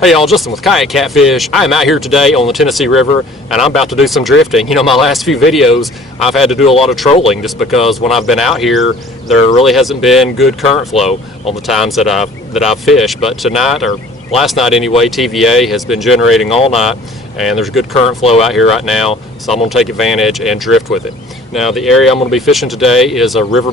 Hey y'all, Justin with Kayak Catfish. I am out here today on the Tennessee River and I'm about to do some drifting. You know, my last few videos I've had to do a lot of trolling just because when I've been out here there really hasn't been good current flow on the times that I've fished. But tonight, or last night anyway, TVA has been generating all night and there's good current flow out here right now, so I'm going to take advantage and drift with it. Now the area I'm going to be fishing today is a river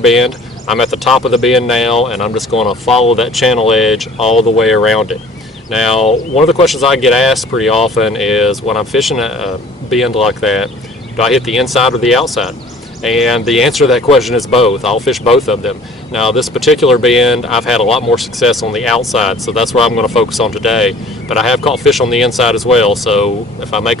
bend. I'm at the top of the bend now and I'm just going to follow that channel edge all the way around it. Now, one of the questions I get asked pretty often is when I'm fishing a bend like that, do I hit the inside or the outside? And the answer to that question is both. I'll fish both of them. Now, this particular bend, I've had a lot more success on the outside, so that's what I'm going to focus on today. But I have caught fish on the inside as well, so if I make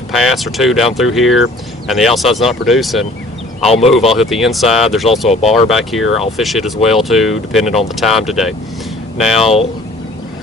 a pass or two down through here and the outside's not producing, I'll move, I'll hit the inside. There's also a bar back here. I'll fish it as well too, depending on the time today. Now,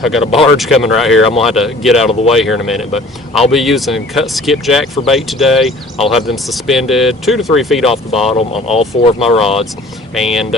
I got a barge coming right here. I'm going to have to get out of the way here in a minute, but I'll be using cut skipjack for bait today. I'll have them suspended 2 to 3 feet off the bottom on all 4 of my rods, and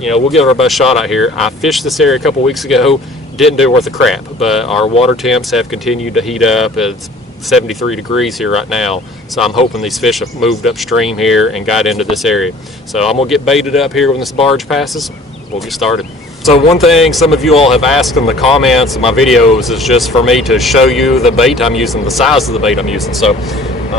you know, we'll give it our best shot out here. I fished this area a couple weeks ago, didn't do worth a crap, but our water temps have continued to heat up. It's 73 degrees here right now, so I'm hoping these fish have moved upstream here and got into this area. So I'm going to get baited up here when this barge passes. We'll get started. So one thing some of you all have asked in the comments of my videos is just for me to show you the bait I'm using, the size of the bait I'm using. So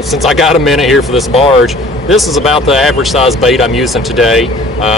since I got a minute here for this barge, this is about the average size bait I'm using today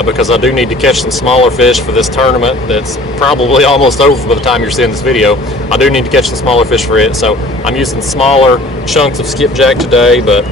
because I do need to catch some smaller fish for this tournament that's probably almost over by the time you're seeing this video. I do need to catch some smaller fish for it, so I'm using smaller chunks of skipjack today, but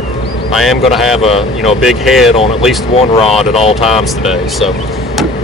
I am going to have a big head on at least one rod at all times today. So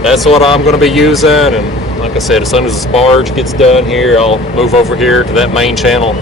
that's what I'm going to be using, and like I said, as soon as this barge gets done here, I'll move over here to that main channel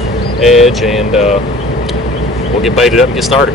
edge and we'll get baited up and get started.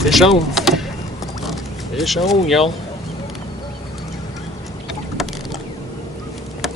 Fish on. Fish on, y'all.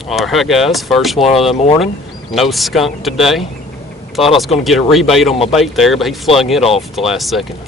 Alright guys, first one of the morning. No skunk today. Thought I was going to get a rebait on my bait there, but he flung it off at the last second.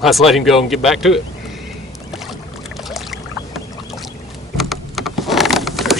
Let's let him go and get back to it.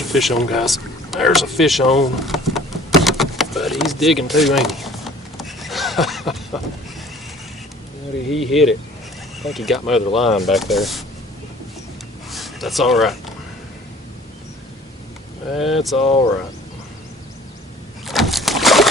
Fish on, guys. There's a fish on, but he's digging too, ain't he? He hit it. I think he got my other line back there. That's all right. That's all right.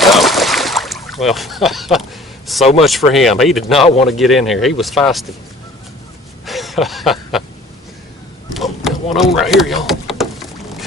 Oh. Well, so much for him. He did not want to get in here. He was feisty. Oh, got one on right here, y'all.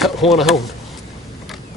Got one on.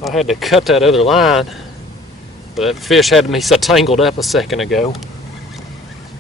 I had to cut that other line, but that fish had me so tangled up a second ago.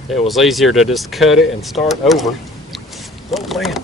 It was easier to just cut it and start over. Oh man.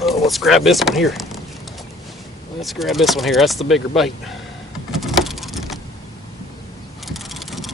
Oh, let's grab this one here. Let's grab this one here. That's the bigger bait.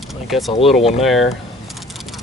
I think that's a little one there.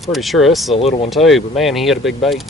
Pretty sure this is a little one too, but man, he had a big bait.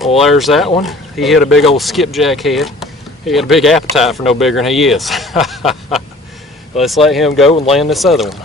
Well, there's that one. He hit a big old skipjack head. He had a big appetite for no bigger than he is. Let's let him go and land this other one.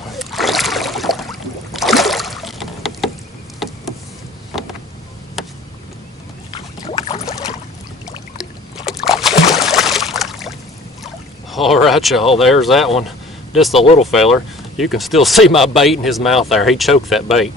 All right, y'all, there's that one. Just a little feller. You can still see my bait in his mouth there. He choked that bait.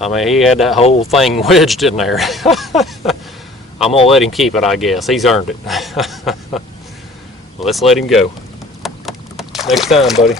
I mean, he had that whole thing wedged in there. I'm going to let him keep it, I guess. He's earned it. Let's let him go. Next time, buddy.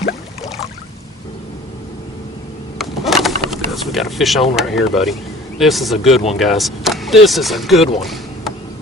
Because we got a fish on right here, buddy. This is a good one, guys. This is a good one.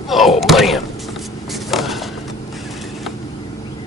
Oh, man.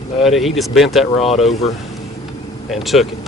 Buddy, he just bent that rod over and took it.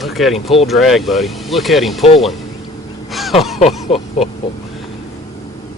Look at him pull drag, buddy. Look at him pulling.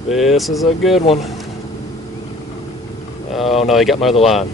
This is a good one. Oh no, he got my other line.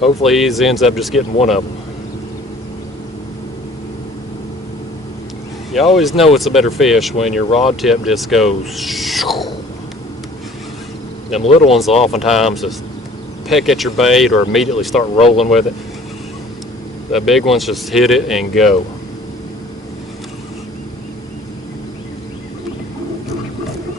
Hopefully he ends up just getting one of them. You always know it's a better fish when your rod tip just goes. Them little ones will oftentimes just peck at your bait or immediately start rolling with it. The big ones just hit it and go.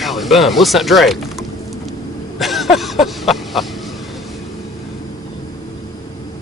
Golly bum, listen to that drag.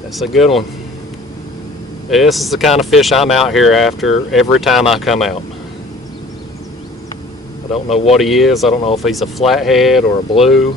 That's a good one. This is the kind of fish I'm out here after every time I come out. I don't know what he is. I don't know if he's a flathead or a blue.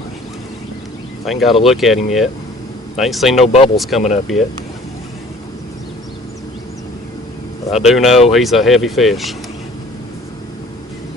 I ain't got to look at him yet. I ain't seen no bubbles coming up yet. But I do know he's a heavy fish.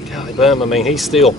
Golly bum, I mean, he's still...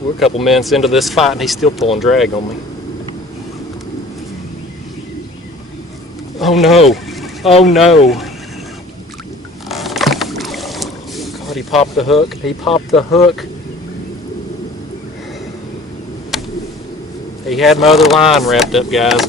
We're a couple minutes into this fight and he's still pulling drag on me. Oh no! Oh no! God, he popped the hook. He popped the hook. He had my other line wrapped up, guys.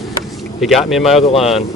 He got me in my other line.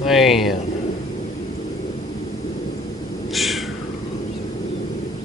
Man.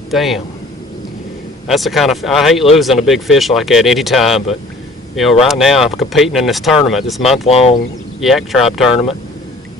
Damn. That's the kind of, I hate losing a big fish like that anytime, but you know, right now I'm competing in this tournament, this month-long Yak Tribe tournament,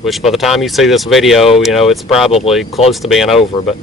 which by the time you see this video, you know, it's probably close to being over, but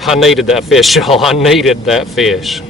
I needed that fish, y'all. I needed that fish.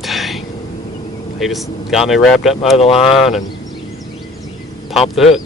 Dang. He just got me wrapped up by the line and popped the hook.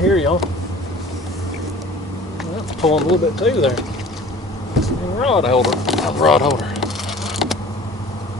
Here, y'all. That's pulling a little bit too there. Rod holder. Rod holder.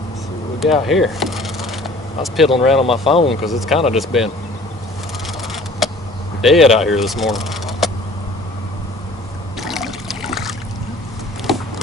Let's see what we got here. I was piddling around on my phone because it's kind of just been dead out here this morning.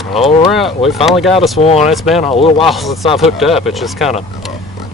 Alright, we finally got us one. It's been a little while since I've hooked up. It's just kind of,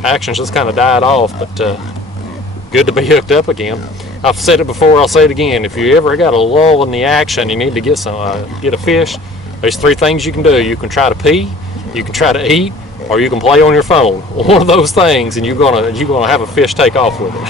action's just kind of died off, but good to be hooked up again. I've said it before, I'll say it again. If you ever got a lull in the action, you need to get get a fish. There's three things you can do. You can try to pee, you can try to eat, or you can play on your phone. One of those things, and you're gonna have a fish take off with it.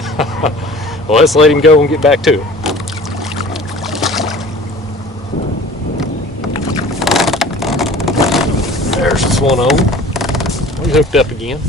Well, let's let him go and get back to it. There's this one on. We hooked up again.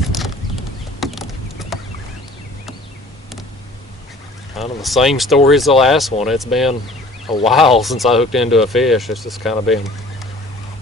Kind of the same story as the last one. It's been a while since I hooked into a fish. It's just kind of been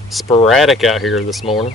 sporadic out here this morning.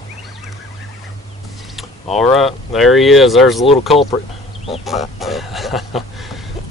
Alright, there he is. There's the little culprit.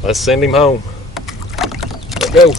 Let's send him home. Let's go.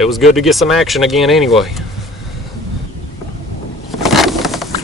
It was good to get some action again anyway.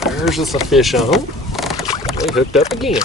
There's just a fish on. We hooked up again.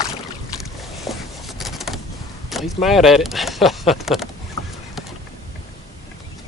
He's mad at it.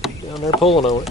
He's down there pulling on it.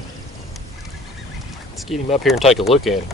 Let's get him up here and take a look at him.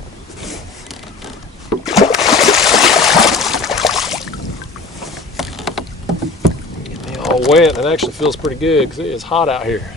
Get me all wet. It actually feels pretty good because it is hot out here.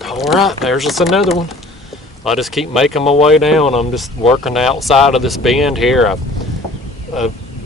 Alright, there's just another one. I just keep making my way down. I'm just working outside of this bend here.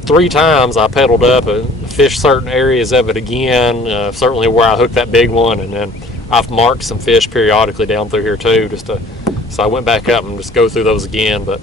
3 times I pedaled up and fished certain areas of it again, certainly where I hooked that big one, and then I've marked some fish periodically down through here too, so I went back up and just go through those again. But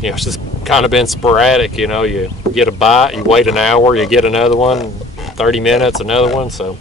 you know, it's just kind of been sporadic. You know, you get a bite, you wait an hour, you get another one, 30 minutes, another one. So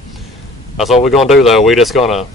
that's what we're gonna do though. We're just gonna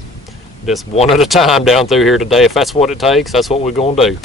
just one at a time down through here today. If that's what it takes, that's what we're gonna do.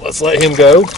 Let's let him go and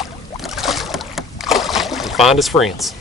find his friends.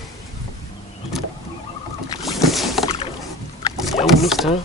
Is he on this time?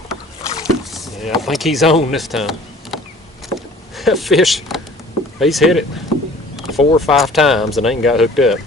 Yeah, I think he's on this time. That fish, he's hit it 4 or 5 times and ain't got hooked up.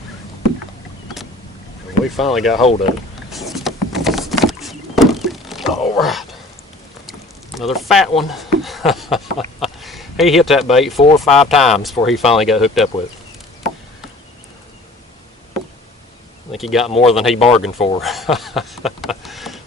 And we finally got hold of it. All right. Another fat one. He hit that bait 4 or 5 times before he finally got hooked up with it. I think he got more than he bargained for.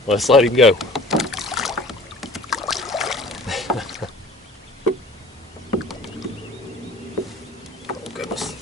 Let's let him go. Oh goodness.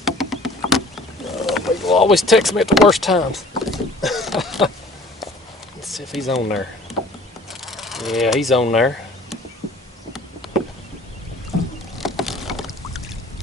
always texts me at the worst times. Let's see if he's on there. Yeah, he's on there.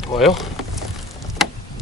Well,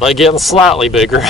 they getting slightly bigger.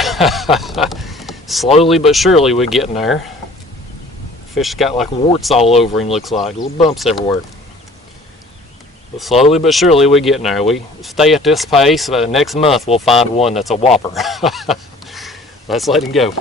Slowly but surely we're getting there. Fish got like warts all over him, looks like. Little bumps everywhere. But slowly but surely we're getting there. We stay at this pace. Next month we'll find one that's a whopper. Let's let him go.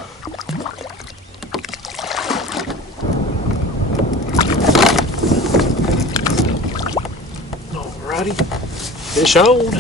Alrighty. Fish on.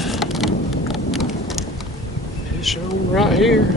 Fish on right here.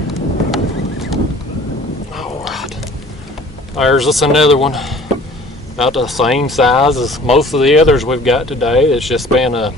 Alright. There's just another one. About the same size as most of the others we've got today. It's just been a,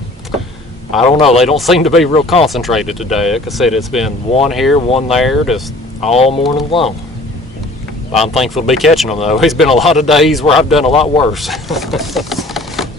I don't know, they don't seem to be real concentrated today. Like I said, it's been one here, one there, just all morning long. I'm thankful to be catching them though. It's been a lot of days where I've done a lot worse.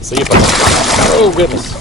See if I, oh goodness.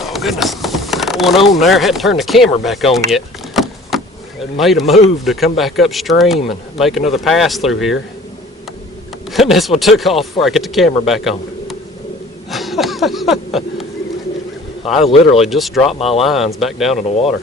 Oh goodness. One on there, hadn't turned the camera back on yet. It made a move to come back upstream and make another pass through here. And this one took off before I get the camera back on. I literally just dropped my lines back down in the water.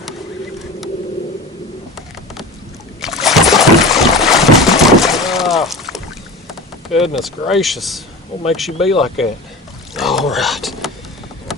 Oh, goodness gracious. What makes you be like that? Alright.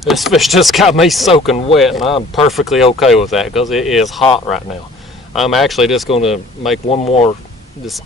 This fish just got me soaking wet, and I'm perfectly okay with that because it is hot right now. I'm actually just going to make one more just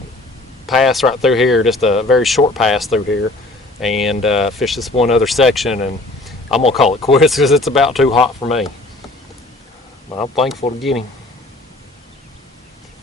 pass right through here, just a very short pass through here, and fish this one other section, and I'm going to call it quits because it's about too hot for me. But I'm thankful to get him.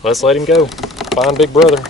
Let's let him go. Fine big brother.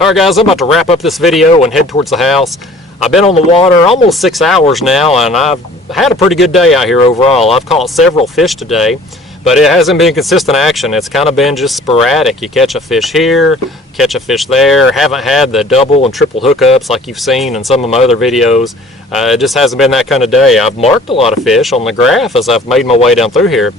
Alright guys, I'm about to wrap up this video and head towards the house. I've been on the water almost 6 hours now, and I've had a pretty good day out here overall. I've caught several fish today, but it hasn't been consistent action. It's kind of been just sporadic. You catch a fish here, catch a fish there. Haven't had the double and triple hookups like you've seen in some of my other videos. It just hasn't been that kind of day. I've marked a lot of fish on the graph as I've made my way down through here,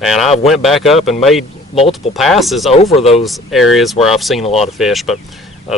and I went back up and made multiple passes over those areas where I've seen a lot of fish, but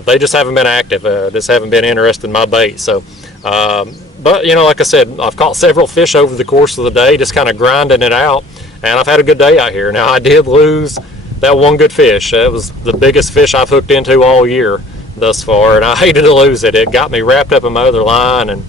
they just haven't been active. Just haven't been interested in my bait. So, but you know, like I said, I've caught several fish over the course of the day, just kind of grinding it out, and I've had a good day out here. Now I did lose that one good fish. It was the biggest fish I've hooked into all year thus far, and I hated to lose it. It got me wrapped up in my other line, and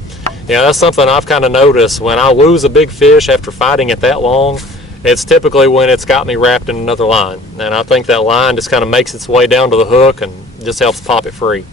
you know, that's something I've kind of noticed. When I lose a big fish after fighting it that long, it's typically when it's got me wrapped in another line, and I think that line just kind of makes its way down to the hook and just helps pop it free.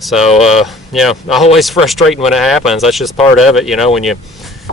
So you know, always frustrating when it happens. That's just part of it. You know, when you're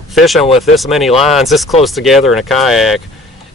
fishing with this many lines this close together in a kayak,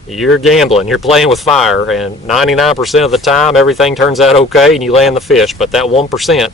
you're gambling, you're playing with fire, and 99% of the time everything turns out okay and you land the fish, but that 1%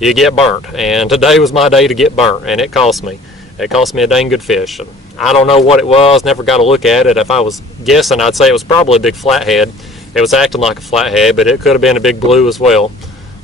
you get burnt. And today was my day to get burnt, and it cost me a dang good fish. I don't know what it was, never got a look at it. If I was guessing, I'd say it was probably a big flathead. It was acting like a flathead, but it could have been a big blue as well.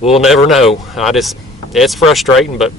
We'll never know. It's frustrating, but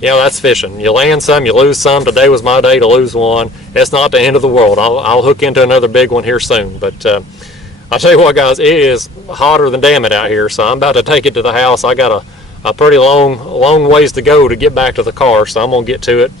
you know, that's fishing. You land some, you lose some. Today was my day to lose one. It's not the end of the world. I'll hook into another big one here soon. But I'll tell you what, guys, it is hotter than damn it out here, so I'm about to take it to the house. I got a pretty long ways to go to get back to the car, so I'm going to get to it.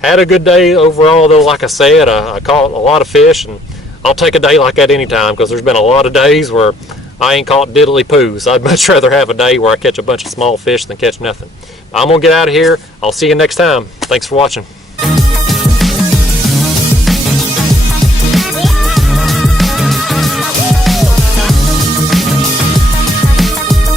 Had a good day overall, though. Like I said, I caught a lot of fish, and I'll take a day like that anytime, because there's been a lot of days where I ain't caught diddly poos. I'd much rather have a day where I catch a bunch of small fish than catch nothing. I'm going to get out of here. I'll see you next time. Thanks for watching.